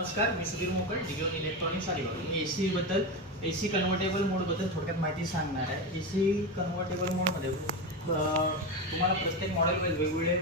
नमस्कार, मी सुधीर मोकळ, डिगोन इलेक्ट्रॉनिक्स अलिबाग. मी एसी बद्दल, एसी कन्व्हर्टेबल मोड बद्दल थोडक्यात माहिती सांगणार आहे. एसी कन्व्हर्टेबल मोडमध्ये तुम्हाला प्रत्येक मॉडेल वेगवेगळे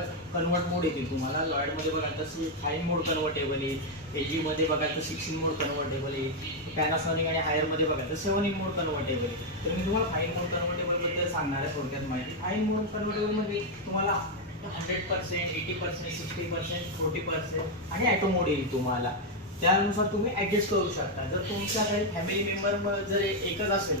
कन्वर्ट मोड येतील. तुम्हाला लॉयडमध्ये बघाल तर फाईन मोड कन्व्हर्टेबल येईल, एजीमध्ये बघाल तर 16 मोड कन्व्हर्टेबल येईल, पॅनासॉनिक आणि हायरमध्ये बघाल तर 7 in मोड कन्व्हर्टेबल येईल. तर मी तुम्हाला फाईन मोड कन्व्हर्टेबल बद्दल सांगणार आहे थोडक्यात माहिती. फाईन मोड कन्व्हर्टेबलमध्ये तुम्हाला 100%, 80%, 60%, 40% आणि ॲटो मोड येईल तुम्हाला. त्यानुसार तुम्ही ॲडजस्ट करू शकता. जर तुमच्या काही फॅमिली मेंबर जर एकच असेल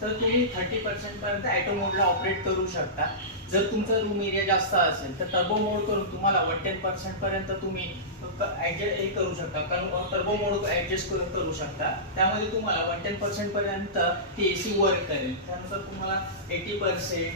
तर तुम्ही 30% पर्यंत ॲटो मोडला ऑपरेट करू शकता. जर तुमचा रूम एरिया जास्त असेल तर टर्बो मोड करून तुम्हाला 110% पर्यंत तुम्ही ॲडजस्ट करू शकता. कारण टर्बो मोड ॲडजस्ट करू शकता. त्यामध्ये तुम्हाला 110% पर्यंत ती एसी वर्क करेल. त्यानुसार तुम्हाला 80%,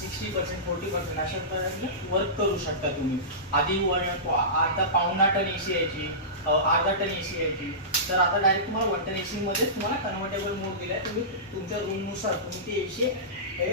60%, 40% अशा प्रकारे वर्क करू शकता तुम्ही. आधी आता पावणा टन एसी यायची, अर्धा टन एसी यायची, तर आता डायरेक्ट तुम्हाला 1 टन एसी मध्ये तुम्हाला कन्व्हर्टेबल मोड दिलाय. तुम्ही तुमच्या रूमनुसार तुम्ही ती एसी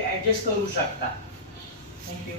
ॲडजस्ट करू शकता. थँक्यू.